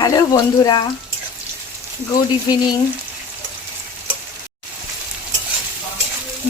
Hello বন্ধুরা, good evening.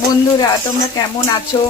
বন্ধুরা, তোমরা কেমন আছো?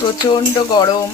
প্রচণ্ড গরম,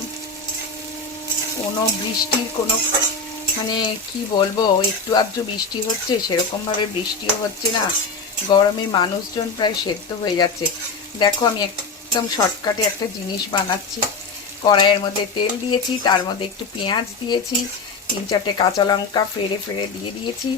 কোনো বৃষ্টির কোনো কি বলবো, একটু আধটু বৃষ্টি হচ্ছে, সেরকমভাবে বৃষ্টিও হচ্ছে না। গরমে মানুষজন প্রায় সেদ্ধ হয়ে যাচ্ছে। দেখো, আমি একদম শর্টকাটে একটা জিনিস বানাচ্ছি। কড়াইয়ের মধ্যে তেল দিয়েছি, তার মধ্যে একটু পেঁয়াজ দিয়েছি, 3-4টে কাঁচা লঙ্কা ফেড়ে ফেড়ে দিয়ে দিয়েছি।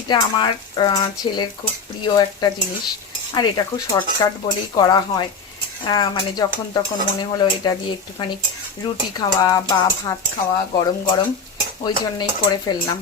এটা আমার ছেলের খুব প্রিয় একটা জিনিস, আর এটা খুব শর্টকাট বলেই করা হয়। যখন তখন মনে হলো এটা দিয়ে একটুখানি রুটি খাওয়া বা ভাত খাওয়া গরম গরম, ওই জন্যেই করে ফেললাম।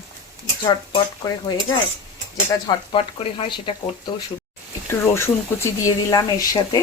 ঝটপট করে হয়ে যায়, যেটা ঝটপট করে হয় সেটা করতেও একটু রসুন কুচি দিয়ে দিলাম, এর সাথে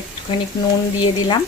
একটুখানি নুন দিয়ে দিলাম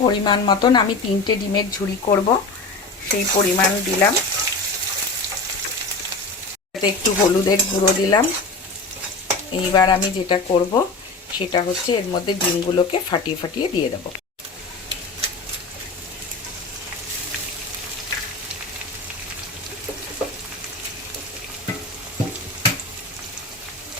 পরিমাণ মতন। আমি 3টে ডিমের ঝুড়ি করব, সেই পরিমাণ দিলাম। একটু হলুদের গুঁড়ো দিলাম। এইবার আমি যেটা করব সেটা হচ্ছে এর মধ্যে ডিমগুলোকে ফাটিয়ে ফাটিয়ে দিয়ে দেবো।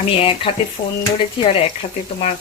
আমি এক হাতে ফোন ধরেছি আর এক হাতে তোমার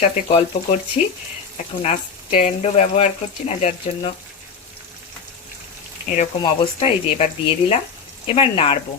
সাথে গল্প করছি। এখন স্ট্যান্ডও ব্যবহার করছি না, যার জন্য এরকম অবস্থা। এই যে এবার দিয়ে দিলাম, এবার নাড়বো।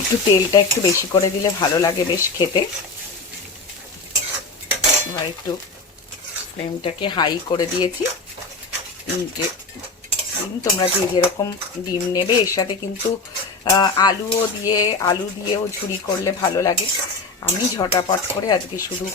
একটু তেলটা একটু বেশি করে দিলে ভালো লাগে বেশ খেতে। এবার একটু ফ্লেমটাকে হাই করে দিয়েছি। 3টে ডিম, তোমরা যে যেরকম ডিম নেবে, এর সাথে কিন্তু আলু দিয়েও ঝুরি করলে ভালো লাগে। আমি ঝটাপট করে আজকে শুধু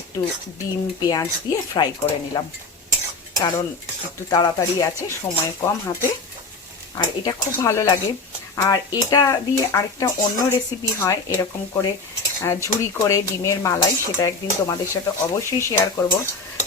একটু ডিম পেঁয়াজ দিয়ে ফ্রাই করে নিলাম, কারণ একটু তাড়াতাড়ি আছে, সময় কম হাতে। আর এটা খুব ভালো লাগে। আর এটা দিয়ে আরেকটা অন্য রেসিপি হয় এরকম করে ঝুরি করে ডিমের মালাই, সেটা একদিন তোমাদের সাথে অবশ্যই শেয়ার করব।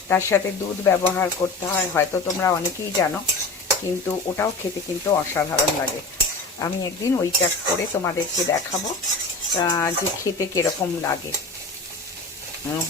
তার সাথে দুধ ব্যবহার করতে হয়, হয়তো তোমরা অনেকেই জানো, কিন্তু ওটাও খেতে কিন্তু অসাধারণ লাগে। আমি একদিন ওইটা করে তোমাদেরকে দেখাবো যে খেতে কীরকম লাগে,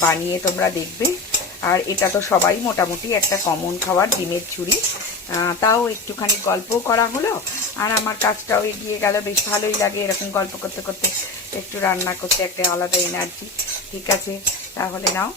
বানিয়ে তোমরা দেখবে। আর এটা তো সবাই মোটামুটি একটা কমন খাবার, ডিমের ঝুড়ি। তাও একটুখানি গল্পও করা হলো, আর আমার কাজটাও এগিয়ে গেল। বেশ ভালোই লাগে এরকম গল্প করতে করতে একটু রান্না করতে, একটা আলাদা এনার্জি। ঠিক আছে, তাহলে নাও,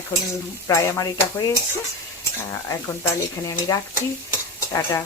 এখন প্রায় আমার এটা হয়ে এসছে। এখন তাহলে এখানে আমি রাখছি। টাটা।